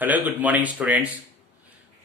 Hello, good morning students.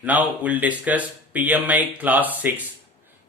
Now we'll discuss PMI class 6.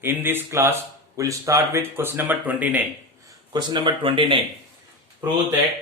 In this class, we'll start with question number 29. Question number 29. Prove that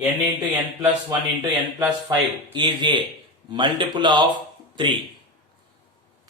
n into n plus 1 into n plus 5 is a multiple of 3.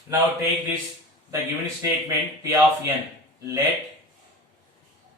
Now take this, the given statement P of n. Let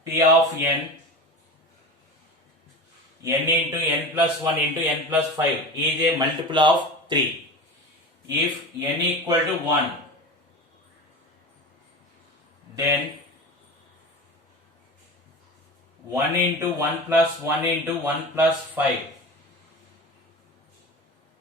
P of n into n plus 1 into n plus 5 is a multiple of 3. If n equal to 1, then 1 into 1 plus 1 into 1 plus 5,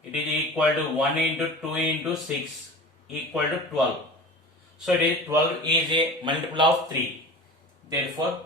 it is equal to 1 into 2 into 6 equal to 12. So it is 12 is a multiple of 3. Therefore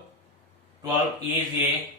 12 is a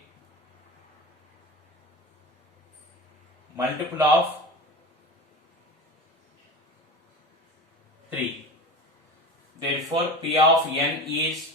multiple of 3. Therefore P of n is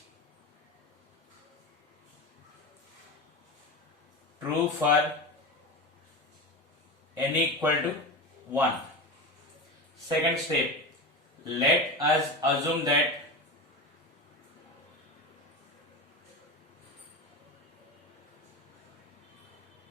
true for n equal to 1. Second step, let us assume that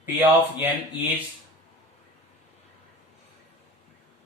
P of n is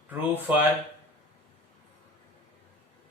true for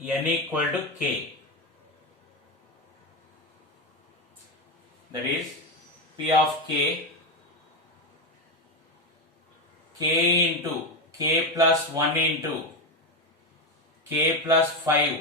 n equal to k. That is P of k into k plus 1 into k plus 5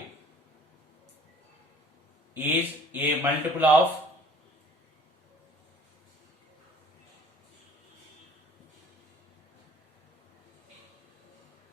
is a multiple of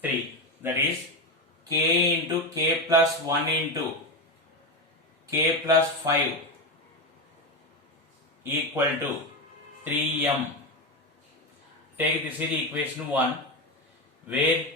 3. That is k into k plus 1 into k plus 5 equal to 3m. Take this is equation 1 where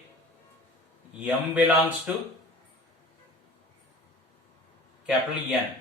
m belongs to capital N.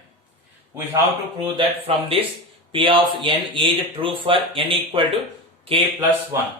We have to prove that from this P of n is true for n equal to k plus 1.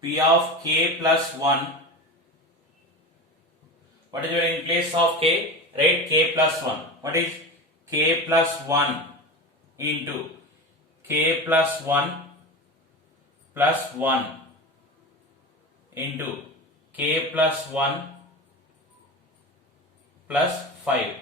P of k plus 1. What is your in place of k? Write k plus 1. What is k plus 1 into k plus 1 plus 1 into k plus 1 plus 5.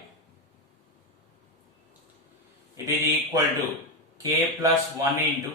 It is equal to k plus 1 into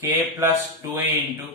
k plus 2 into,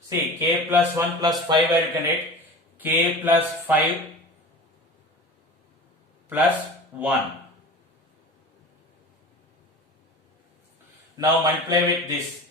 see, k plus 1 plus 5 I can write k plus 5 plus 1. Now multiply with this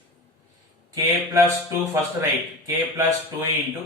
k plus 2 first write k plus 2 into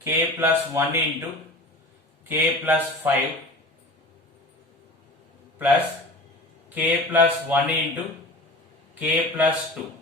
k plus 1 into k plus 5 plus k plus 1 into k plus 2.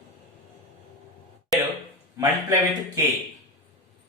Here multiply with k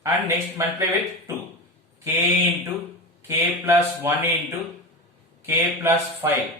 and next multiply with 2. K into k plus 1 into k plus 5,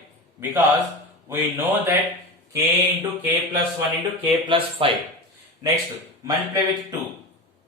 because we know that k into k plus 1 into k plus 5. Next multiply with 2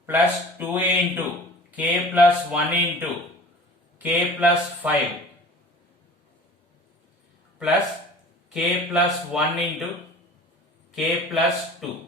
plus 2 into k plus 1 into k plus 5 plus k plus 1 into k plus 2.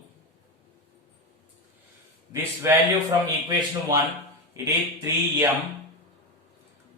This value from equation 1, it is 3m,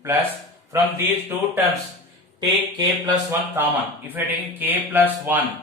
plus from these two terms take k plus 1 common. If you are taking k plus 1,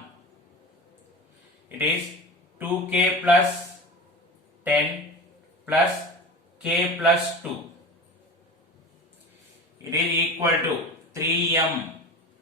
it is 2k plus 10 plus k plus 2. It is equal to 3m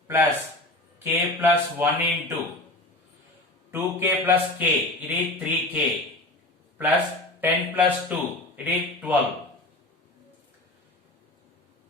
plus k plus 1 into 2k plus k, it is 3k plus 10 plus 2, it is 12.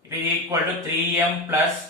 It is equal to 3m plus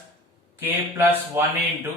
k plus 1 into,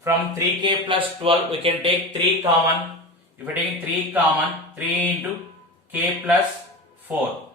from 3k plus 12 we can take 3 common. If we are taking 3 common, 3 into k plus 4.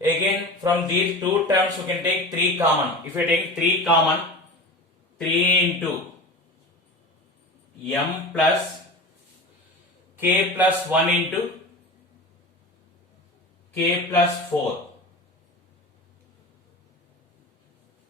Again from these two terms we can take 3 common. If we are taking 3 common, 3 into m plus k plus 1 into k plus 4.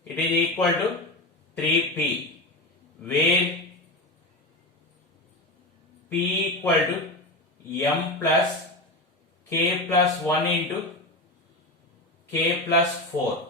It is equal to 3p, where p equal to m plus k plus 1 into k plus 4.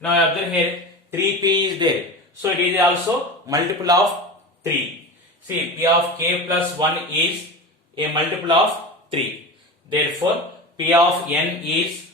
Now observe here 3p is there, so it is also multiple of 3. See, p of k plus 1 is a multiple of 3. Therefore, p of n is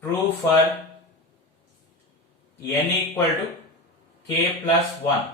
true for n equal to k plus 1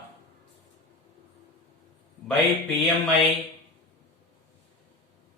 by PMI.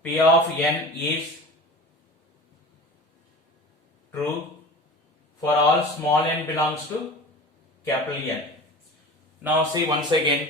P of n is true for all small n belongs to capital N. Now see once again,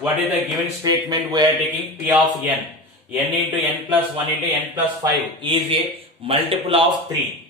what is the given statement? We are taking P of n. N into n plus 1 into n plus 5 is a multiple of 3.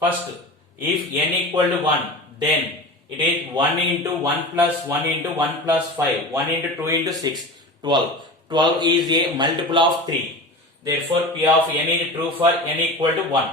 First, if n equal to 1, then it is 1 into 1 plus 1 into 1 plus 5, 1 into 2 into 6, 12. 12 is a multiple of 3. Therefore, P of n is true for n equal to 1.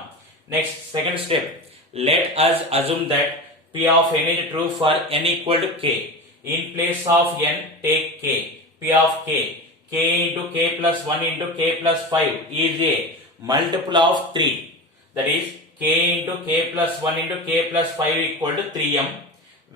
Next, second step, let us assume that P of n is true for n equal to k. In place of n, take k. P of k, k into k plus 1 into k plus 5 is a multiple of 3. That is, k into k plus 1 into k plus 5 equal to 3m,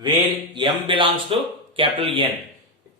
where m belongs to capital N.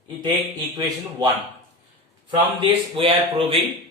You take equation 1. From this, we are proving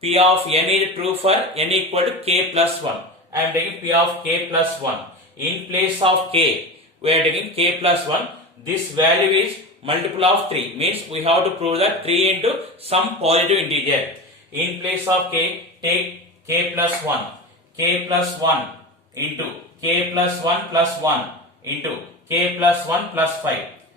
P of n is true for n equal to k plus 1. I am taking P of k plus 1. In place of k, we are taking k plus 1. This value is multiple of 3. Means we have to prove that 3 into some positive integer. In place of k, take k plus 1. K plus 1 into k plus 1 plus 1 into k plus 1 plus 5.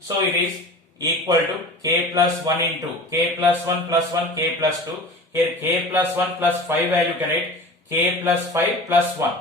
So it is equal to k plus 1 into k plus 1 plus 1 k plus 2. Here k plus 1 plus 5 value can write k plus 5 plus 1.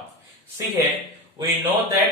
See here, we know that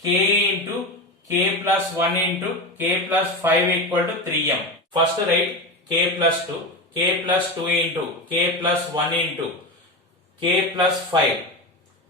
k into k plus 1 into k plus 5 equal to 3m. First write k plus 2, k plus 2 into k plus 1 into k plus 5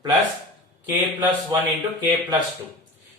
plus k plus 1 into k plus 2.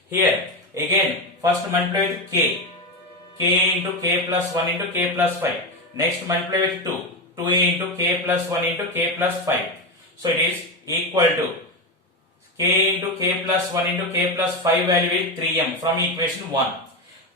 Here again first multiply with k into k plus 1 into k plus 5. Next multiply with 2 into k plus 1 into k plus 5. So it is equal to k into k plus 1 into k plus 5 value is 3m from equation 1.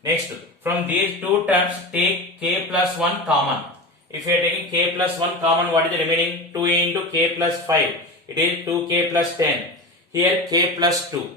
Next, from these two terms take k plus 1 common. If you are taking k plus 1 common, what is the remaining? 2 into k plus 5. It is 2k plus 10. Here k plus 2.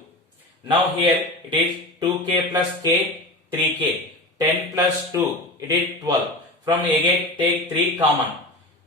Now here it is 2k plus k, 3k. 10 plus 2, it is 12. From again take 3 common.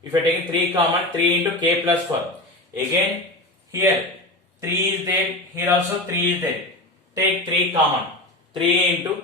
If you are taking 3 common, 3 into k plus 4. Again here 3 is there, here also 3 is there. Take 3 common. 3 into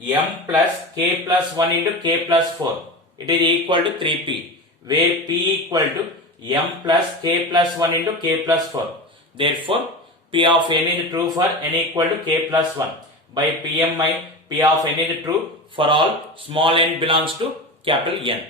m plus k plus 1 into k plus 4. It is equal to 3p, where p equal to m plus k plus 1 into k plus 4. Therefore, P of n is true for n equal to k plus 1. By PMI, P of n is true for all small n belongs to capital N.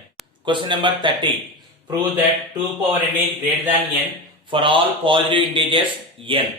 Question number 30. Prove that 2 power n is greater than n for all positive integers n.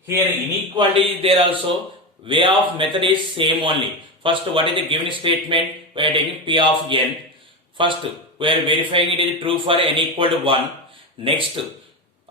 Here inequality is there also. Way of method is same only. First, what is the given statement? We are taking P of n. First, we are verifying it is true for n equal to 1. Next,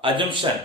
assumption.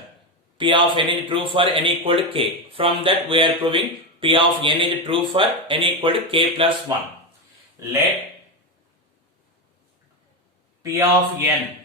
P of n is true for n equal to k. From that, we are proving P of n is true for n equal to k plus 1. Let P of n,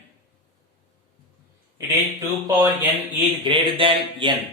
it is 2 power n is greater than n.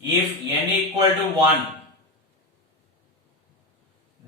If n equal to 1,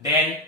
then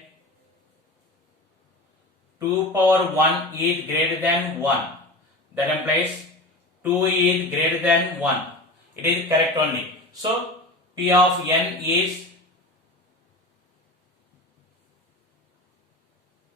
2 power 1 is greater than 1. That implies 2 is greater than 1. It is correct only. So, P of n is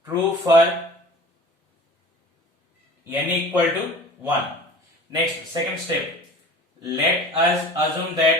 true for n equal to 1. Next, second step. Let us assume that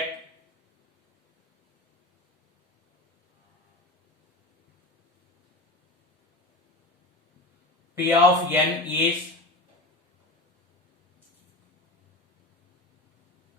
P of n is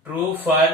true for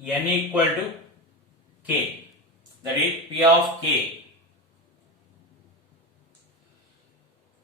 n equal to k. That is P of k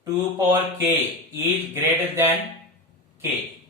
2 power k is greater than k.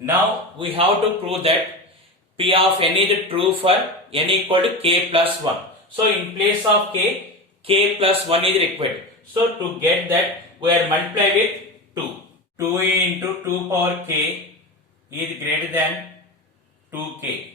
Now we have to prove that P of n is true for n equal to k plus 1. So in place of k plus 1 is required. So to get that, we are multiply with 2. 2 into 2 power k is greater than 2k.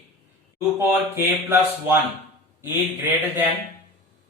2 power k plus 1 is greater than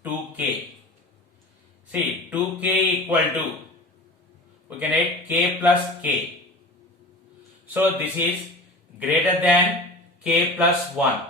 2k. See, 2k equal to, we can write k plus k. So this is greater than k plus 1.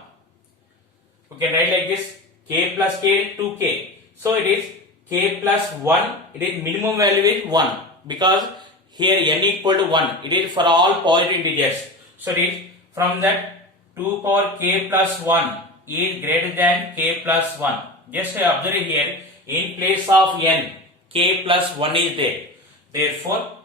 We can write like this, k plus k 2k. So it is k plus 1, it is minimum value is 1 because here n equal to 1, it is for all positive integers. So it is from that 2 power k plus 1 is greater than k plus 1. Just observe here, in place of n, k plus 1 is there. Therefore,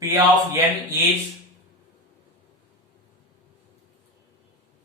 P of n is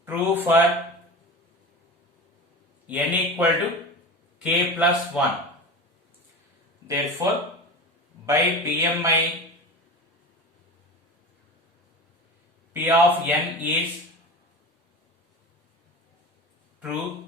true for n equal to k plus 1. Therefore, by PMI, P of n is true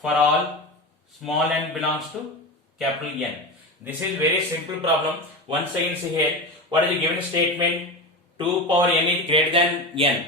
for all small n belongs to capital N. This is very simple problem. Once again see here, what is the given statement? 2 power n is greater than n.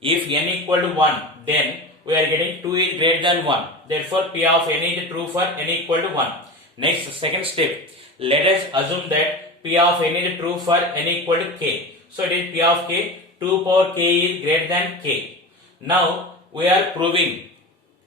If n equal to 1, then we are getting 2 is greater than 1. Therefore, P of n is true for n equal to 1. Next, second step. Let us assume that P of n is true for n equal to k. So, it is P of k, 2 power k is greater than k. Now, we are proving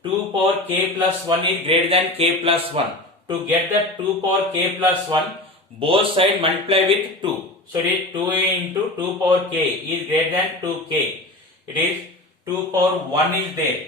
2 power k plus 1 is greater than k plus 1. To get the 2 power k plus 1, both sides multiply with 2. So, it is 2 into 2 power k is greater than 2k. It is 2 power 1 is there.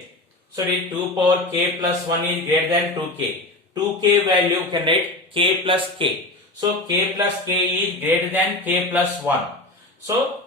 So, it is 2 power k plus 1 is greater than 2k. 2k value can write k plus k. So, k plus k is greater than k plus 1. So,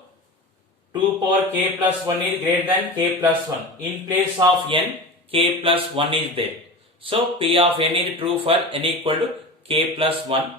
2 power k plus 1 is greater than k plus 1. In place of n, k plus 1 is there. So, P of n is true for n equal to k plus 1.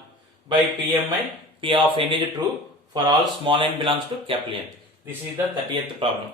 By PMI, P of n is true for all small n belongs to capital N. This is the 30th problem.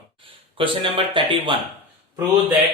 Question number 31. Prove that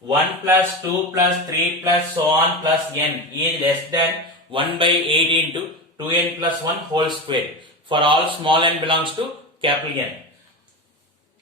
1 plus 2 plus 3 plus so on plus n is less than 1 by 8 into 2n plus 1 whole square for all small n belongs to capital N.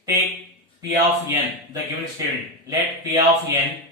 Take P of n, the given statement. Let P of n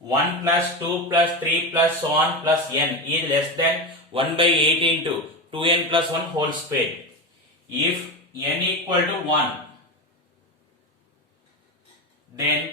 1 plus 2 plus 3 plus so on plus n is less than 1 by 8 into 2n plus 1 whole square. If n equal to 1, then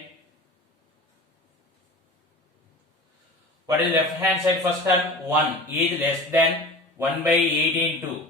what is left hand side first term? 1 is less than 1 by 8 into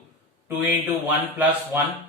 2 into 1 plus 1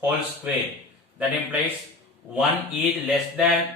whole square. That implies 1 is less than,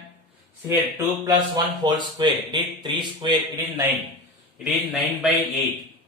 see here 2 plus 1 whole square, it is 3 square, it is 9. It is 9 by 8.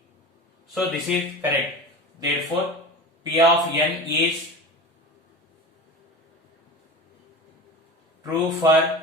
So this is correct. Therefore, P of n is true for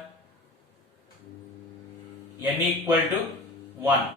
n equal to 1.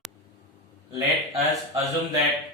Let us assume that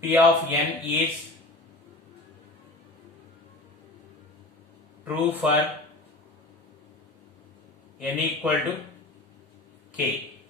P of n is true for n equal to k.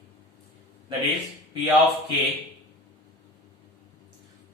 That is P of k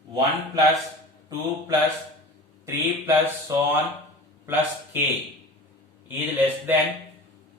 1 plus 2 plus 3 plus so on plus k is less than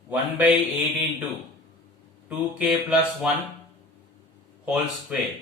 1 by 8 into 2k plus 1 whole square.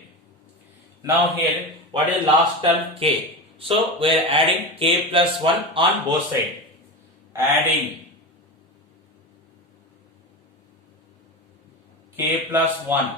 Now here, what is last term k? So we are adding k plus 1 on both sides. Adding k plus 1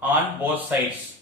on both sides.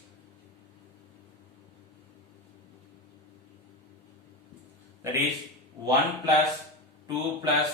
That is 1 plus 2 plus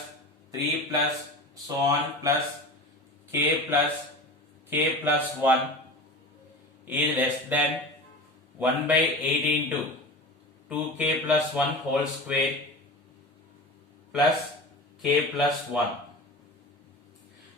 3 plus so on plus k plus 1 is less than 1 by 8 into 2k plus 1 whole square plus k plus 1.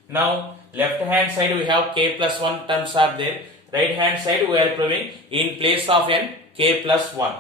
Now left hand side we have k plus 1 terms are there. Right hand side we are proving in place of n k plus 1.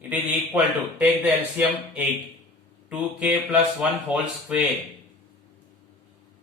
It is equal to, take the LCM 8, 2k plus 1 whole square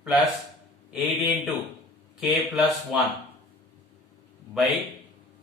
plus 8 into k plus 1 by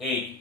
8.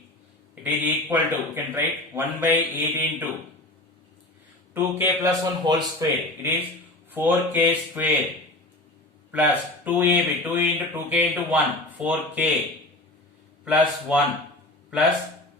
It is equal to, you can write 1 by 8 into 2k plus 1 whole square. It is 4k square plus 2ab, 2 into 2k into 1, 4k plus 1 plus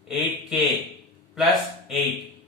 8k plus 8.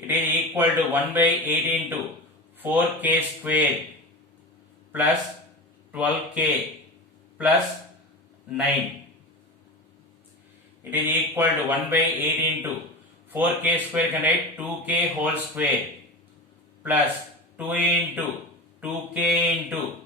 It is equal to 1 by 8 into 4k square plus 12k plus 9. It is equal to 1 by 8 into 4k square, can write 2k whole square plus 2 into 2k into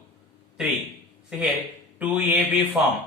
3. See here 2ab form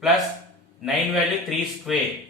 plus 9 value 3 square.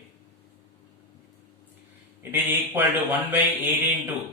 It is equal to 1 by 8 into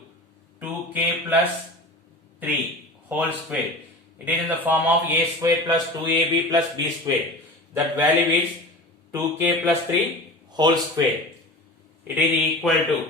2k plus 3 whole square. It is in the form of a square plus 2ab plus b square. That value is 2k plus 3 whole square. It is equal to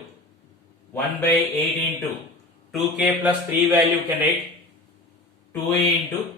1 by 8 into 2k plus 3 value, can write 2a into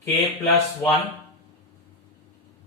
k plus 1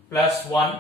plus 1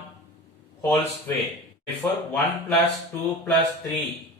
whole square. Therefore 1 plus 2 plus 3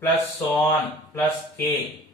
plus so on plus k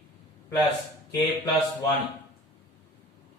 plus k plus 1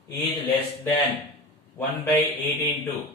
is less than 1 by 8 into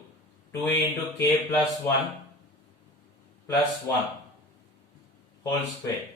2 into k plus 1 plus 1 whole square.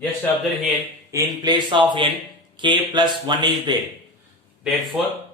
Just observe here, in place of n, k plus 1 is there. Therefore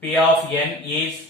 P of n is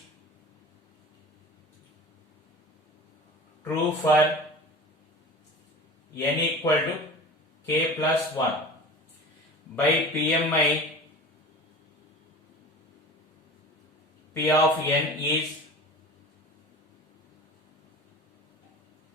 true for n equal to k plus 1. By PMI, P of n is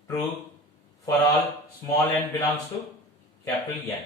true for all small n belongs to capital N.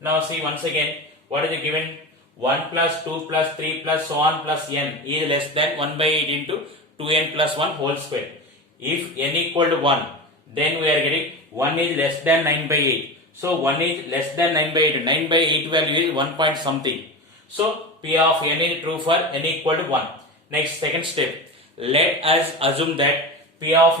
Now see once again, what is the given? 1 plus 2 plus 3 plus so on plus n is less than 1 by 8 into 2n plus 1 whole square. If n equal to 1, then we are getting 1 is less than 9 by 8. So 1 is less than 9 by 8. 9 by 8 value is 1 point something. So P of n is true for n equal to 1. Next, second step. Let us assume that P of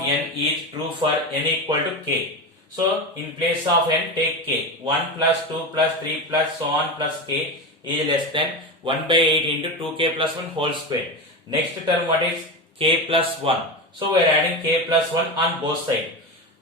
n is true for n equal to k. So in place of n, take k. 1 plus 2 plus 3 plus so on plus k is less than 1 by 8 into 2k plus 1 whole square. Next term, what is k plus 1? So we are adding k plus 1 on both sides.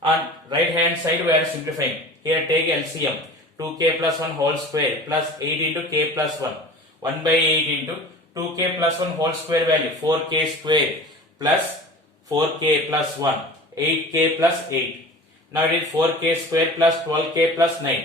On right hand side we are simplifying. Here take LCM. 2k plus 1 whole square plus 8 into k plus 1. 1 by 8 into 2k plus 1 whole square value 4k square plus 4k plus 1. 8k plus 8. Now it is 4k square plus 12k plus 9.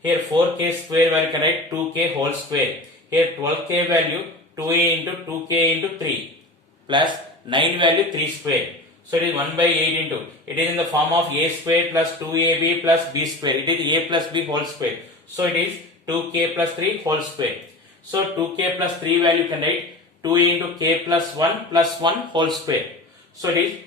Here 4k square value, can write 2k whole square. Here 12k value 2a into 2k into 3 plus 9 value 3 square. So it is 1 by 8 into, it is in the form of a square plus 2ab plus b square. It is a plus b whole square. So it is 2k plus 3 whole square. So 2k plus 3 value, can write 2 into k plus 1 whole square. So it is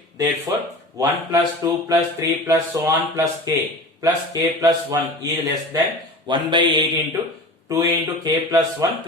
therefore 1 plus 2 plus 3 plus so on plus k plus 1 is less than 1 by 8 into 2 into k plus 1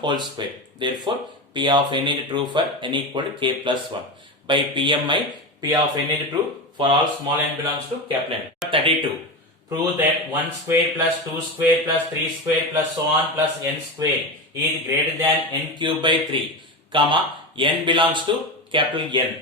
whole square. Therefore P of n is true for n equal to k plus 1. By PMI, P of n is true for all small n belongs to capital N. 32. Prove that 1 square plus 2 square plus 3 square plus so on plus n square is greater than n cube by 3, comma, n belongs to capital N.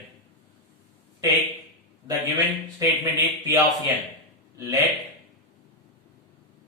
Take the given statement is P of n. Let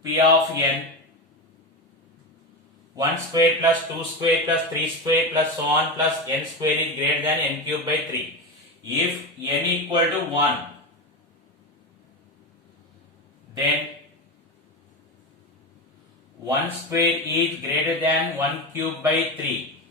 P of n 1 square plus 2 square plus 3 square plus so on plus n square is greater than n cube by 3. If n equal to 1, then 1 square is greater than 1 cube by 3.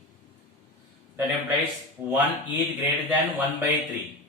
That implies 1 is greater than 1 by 3.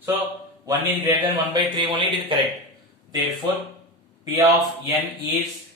So 1 is greater than 1 by 3 only, it is correct. Therefore P of n is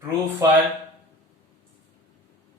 true for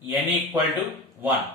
n equal to 1.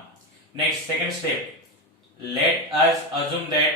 Next, second step. Let us assume that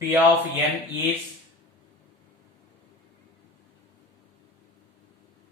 P of n is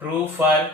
true for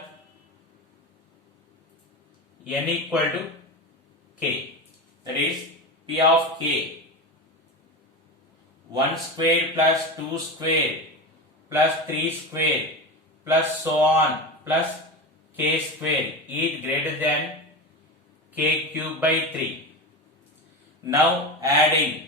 n equal to k. That is P of k 1 square plus 2 square plus 3 square plus so on plus k square is greater than k cube by 3. Now adding.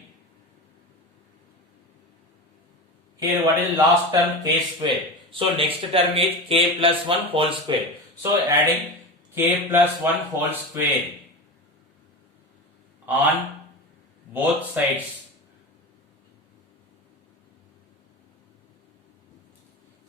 Here what is last term? K square. So next term is k plus 1 whole square. So adding k plus 1 whole square on both sides.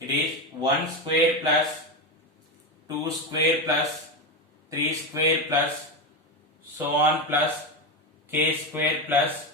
It is 1 square plus 2 square plus 3 square plus so on plus k square plus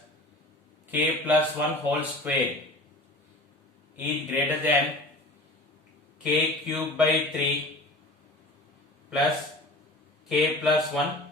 k plus 1 whole square is greater than k cube by 3 plus k plus 1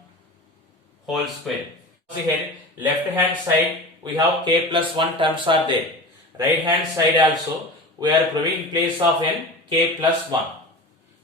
whole square. See here, left hand side we have k plus 1 terms are there. Right hand side also we are proving in place of n k plus 1.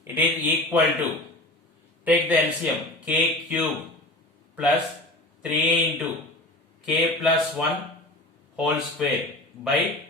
It is equal to, take the LCM, k cube plus 3 into k plus 1 whole square by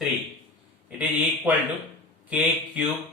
3. It is equal to k cube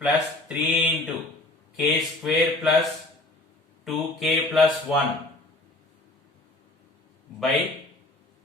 plus 3 into k square plus 2k plus 1 by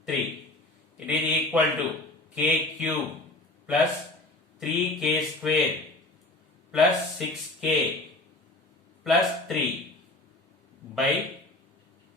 3. It is equal to k cube plus 3k square plus 6k plus 3 by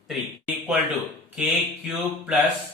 3 equal to k cube plus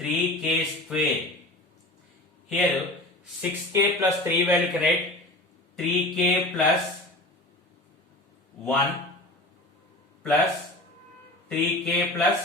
3k square. Here 6k plus 3 value correct, 3k plus 1 plus 3k plus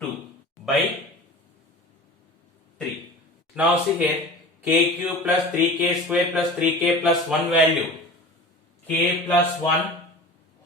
2 by 3. Now see here, k cube plus 3k square plus 3k plus 1 value, k plus 1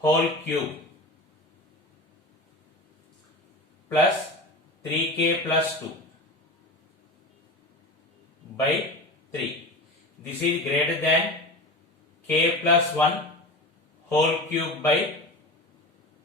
whole cube plus 3k plus 2 by 3. This is greater than k plus 1 whole cube by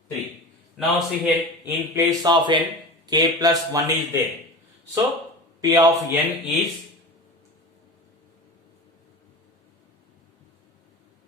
3. Now see here, in place of n, k plus 1 is there. So P of n is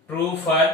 true for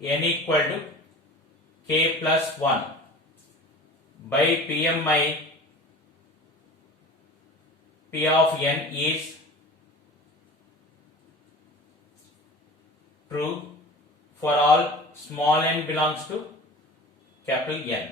n equal to k plus 1 by PMI. P of n is true for all small n belongs to capital N.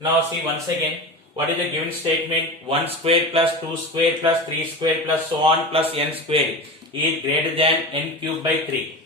Now see once again, what is the given statement? 1 square plus 2 square plus 3 square plus so on plus n square is greater than n cube by 3.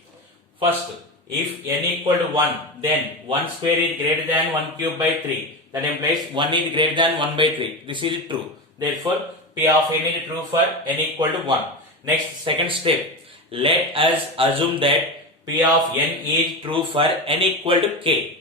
First, if n equal to 1, then 1 square is greater than 1 cube by 3. That implies 1 is greater than 1 by 3. This is true. Therefore, P of n is true for n equal to 1. Next, second step. Let us assume that P of n is true for n equal to k.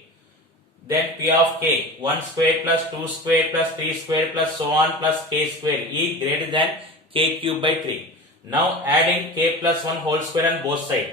Then P of k, 1 square plus 2 square plus 3 square plus so on plus k square is greater than k cube by 3. Now adding k plus 1 whole square on both sides.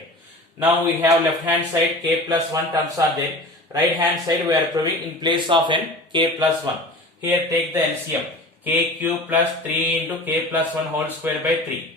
Now we have left hand side k plus 1 terms are there. Right hand side we are proving in place of n k plus 1. Here take the LCM, k cube plus 3 into k plus 1 whole square by 3.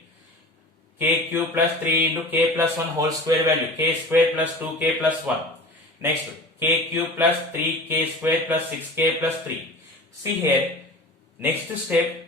K cube plus 3 into k plus 1 whole square value, k square plus 2k plus 1. Next, k cube plus 3k square plus 6k plus 3. See here, next step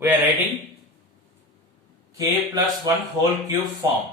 we are writing k plus 1 whole cube form.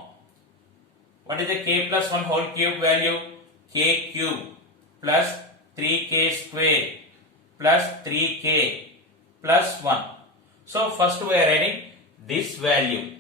What is the k plus 1 whole cube value? K cube plus 3k square plus 3k plus 1. So first we are adding this value.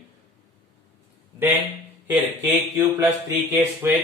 Then here k cube plus 3k square,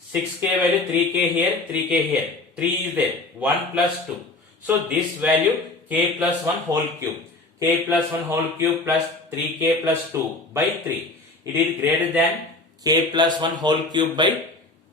6k value, 3k here, 3k here. 3 is there, 1 plus 2. So this value k plus 1 whole cube. K plus 1 whole cube plus 3k plus 2 by 3. It is greater than k plus 1 whole cube by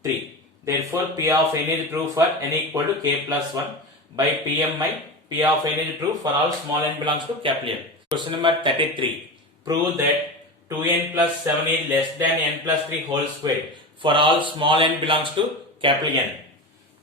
3. Therefore, P of n is true for n equal to k plus 1 by PMI. P of n is true for all small n belongs to capital N. Question number 33. Prove that 2n plus 7 is less than n plus 3 whole square for all small n belongs to capital N.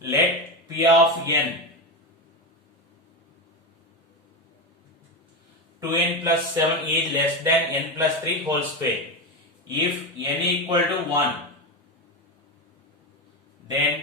Let P of n 2n plus 7 is less than n plus 3 whole square. If n equal to 1, then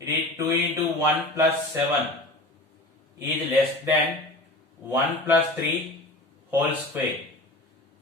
it is 2 into 1 plus 7 is less than 1 plus 3 whole square.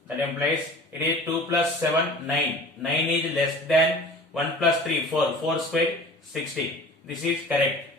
That implies it is 2 plus 7, 9. 9 is less than 1 plus 3, 4. 4 square, 16. This is correct.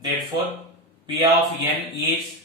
Therefore, P of n is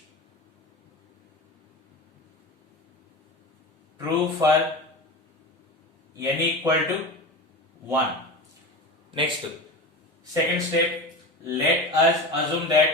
true for n equal to 1. Next, second step, let us assume that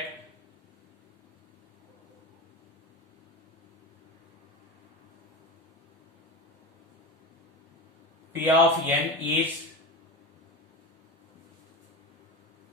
P of n is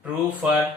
true for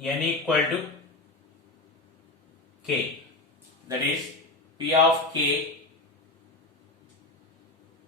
n equal to k. That is, P of k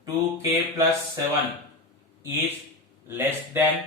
2k plus 7 is less than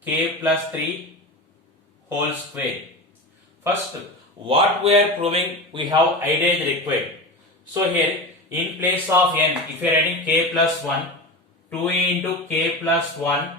k plus 3 whole square. First, what we are proving, we have idea required. So here, in place of n, if you are adding k plus 1, 2 into k plus 1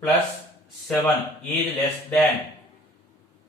plus 7 is less than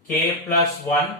k plus 1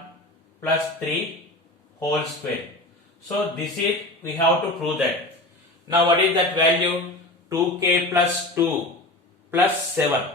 plus 3 whole square. So this is, we have to prove that. Now what is that value? 2k plus 2 plus 7.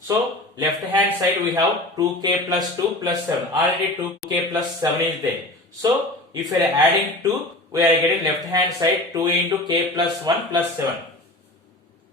So left hand side we have 2k plus 2 plus 7. Already 2k plus 7 is there. So if we are adding 2, we are getting left hand side 2 into k plus 1 plus 7.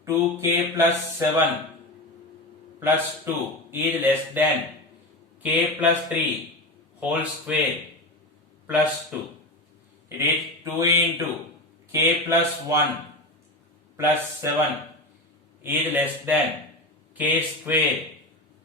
2k plus 7 plus 2 is less than k plus 3 whole square plus 2. It is 2 into k plus 1 plus 7 is less than k square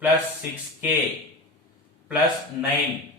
plus 6k plus 9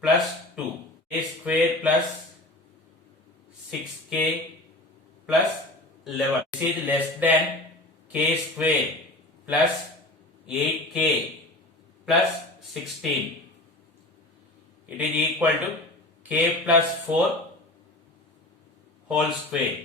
plus 2. K square plus 6k plus 11. This is less than k square plus 8k plus 16. It is equal to k plus 4 whole square.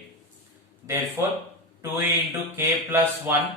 Therefore, 2 into k plus 1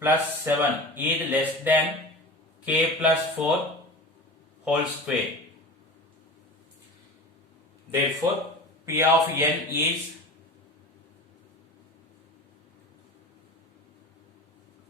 plus 7 is less than k plus 4 whole square. Therefore, P of n is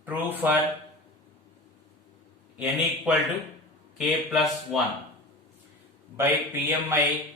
true for n equal to k plus 1 by PMI.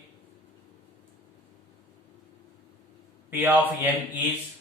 P of n is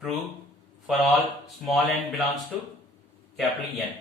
true for all small n belongs to capital N.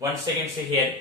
Once again see here,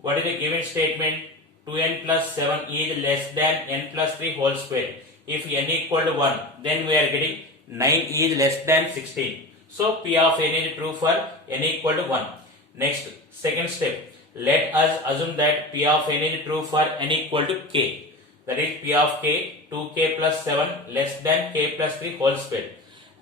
what is the given statement? 2n plus 7 is less than n plus 3 whole square. If n equal to 1, then we are getting 9 is less than 16. So P of n is true for n equal to 1. Next, second step, let us assume that P of n is true for n equal to k. That is P of k 2k plus 7 less than k plus 3 whole square.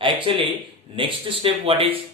Actually, next step what is?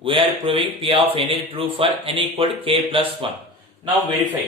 We are proving P of n is true for n equal to k plus 1. Now verify.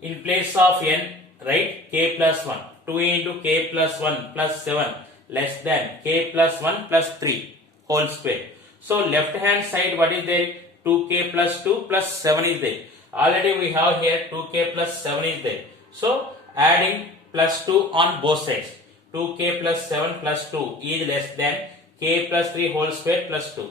In place of n, write k plus 1. 2 into k plus 1 plus 7 less than k plus 1 plus 3 whole square. So left hand side what is there? 2k plus 2 plus 7 is there. Already we have here 2k plus 7 is there. So adding plus 2 on both sides. 2k plus 7 plus 2 is less than k plus 3 whole square plus 2.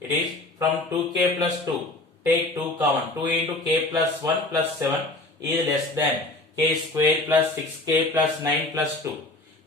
It is from 2k plus 2. Take 2 common. 2 into k plus 1 plus 7 is less than k square plus 6k plus 9 plus 2.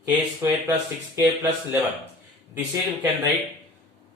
K square plus 6k plus 11. This is we can write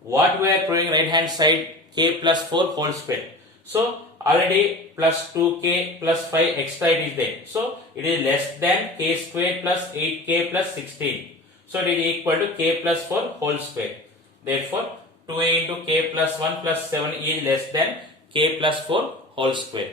what we are proving right hand side k plus 4 whole square. So already plus 2k plus 5 extra it is there. So it is less than k square plus 8k plus 16. So it is equal to k plus 4 whole square. Therefore 2 into k plus 1 plus 7 is less than k plus 4 whole square.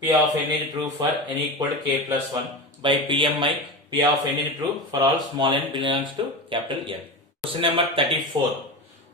P of n is true for n equal to k plus 1. By PMI, P of n is true for all small n belongs to capital N. Question number 34.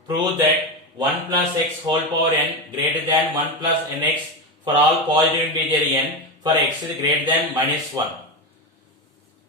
Prove that 1 plus x whole power n greater than 1 plus nx for all positive integer n for x is greater than minus 1.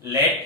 Let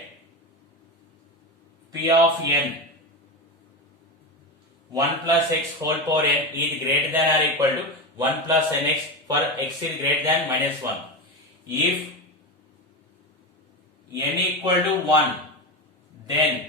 P of n 1 plus x whole power n is greater than or equal to 1 plus nx for x is greater than minus 1. If n equal to 1, then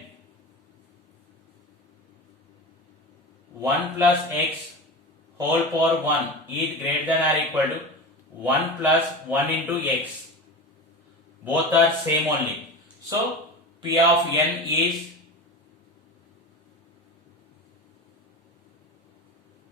1 plus x whole power 1 is greater than or equal to 1 plus 1 into x. Both are same only. So P of n is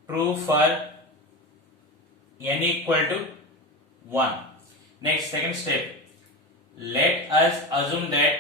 true for n equal to 1. Next, second step. Let us assume that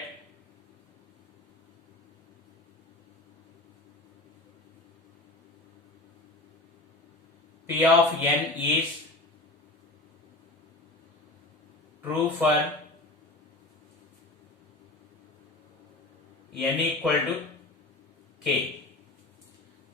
P of n is true for n equal to k.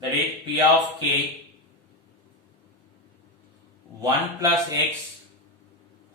That is P of k 1 plus x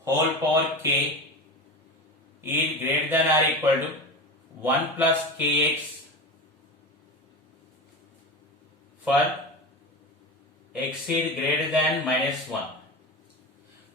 whole power k is greater than or equal to 1 plus kx for x is greater than minus 1.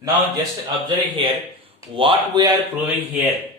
Now just observe here what we are proving here.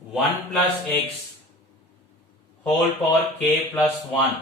1 plus x whole power k plus 1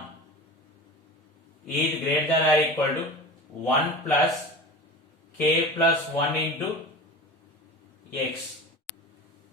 is greater than or equal to 1 plus k plus 1 into x.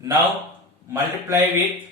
Now multiply with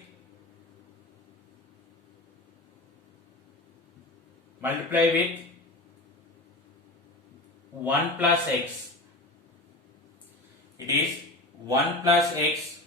1 plus x. It is 1 plus x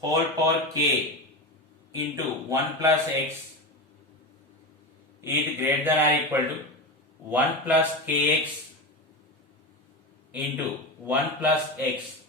whole power k into 1 plus x is greater than or equal to 1 plus kx into 1 plus x.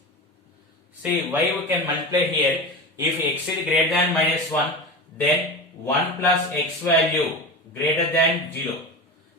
See why we can multiply here. If x is greater than minus 1, then 1 plus x value greater than 0.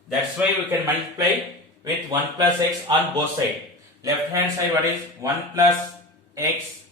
That's why we can multiply with 1 plus x on both sides. Left hand side what is 1 plus x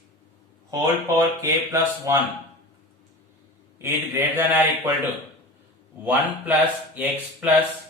whole power k plus 1 is greater than or equal to 1 plus x plus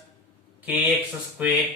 kx square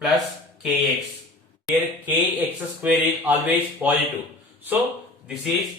plus kx. Here kx square is always positive. So this is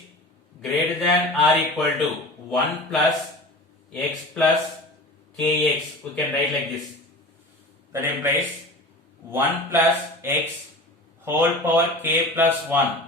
greater than or equal to 1 plus x plus kx. We can write like this. That implies 1 plus x whole power k plus 1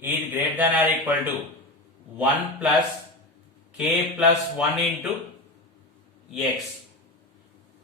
is greater than or equal to 1 plus k plus 1 into x.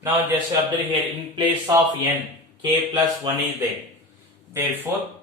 Now just observe here in place of n, k plus 1 is there. Therefore,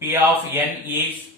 P of n is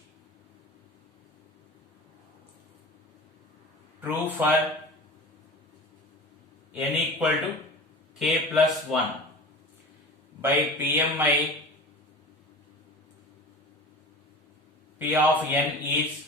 true for n equal to k plus 1. By PMI, P of n is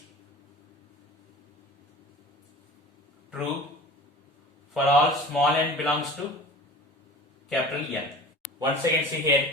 true for all small n belongs to capital N. Once again see here,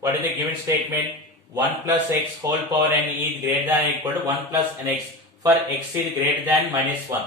what is the given statement? 1 plus x whole power n is greater than or equal to 1 plus nx for x is greater than minus 1.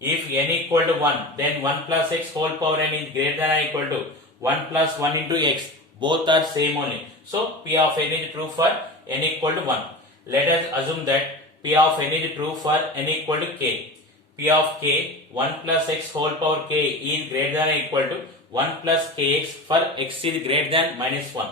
If n equal to 1, then 1 plus x whole power n is greater than or equal to 1 plus 1 into x. Both are same only. So P of n is true for n equal to 1. Let us assume that P of n is true for n equal to k. P of k 1 plus x whole power k is greater than or equal to 1 plus kx for x is greater than minus 1.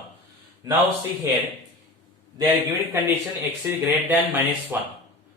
Now see here, they are given condition x is greater than minus 1.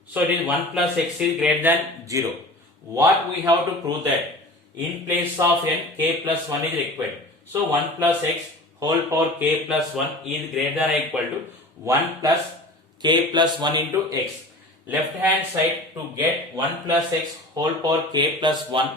So it is 1 plus x is greater than 0. What we have to prove that in place of n, k plus 1 is required. So 1 plus x whole power k plus 1 is greater than or equal to 1 plus k plus 1 into x. Left hand side, to get 1 plus x whole power k plus 1,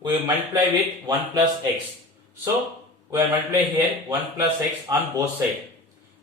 we multiply with 1 plus x. So we are multiply here 1 plus x on both sides.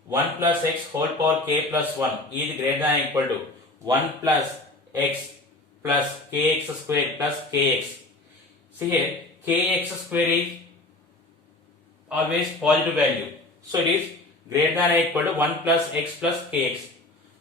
1 plus x whole power k plus 1 is greater than or equal to 1 plus x plus kx square plus kx. See here, kx square is always positive value. So it is greater than or equal to 1 plus x plus kx.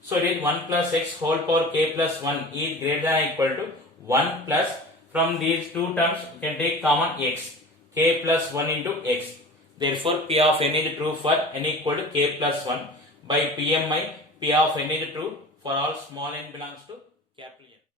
So it is 1 plus x whole power k plus 1 is greater than or equal to 1 plus, from these two terms you can take common x, k plus 1 into x. Therefore P of n is true for n equal to k plus 1. By PMI, P of n is true for all small n belongs to capital N.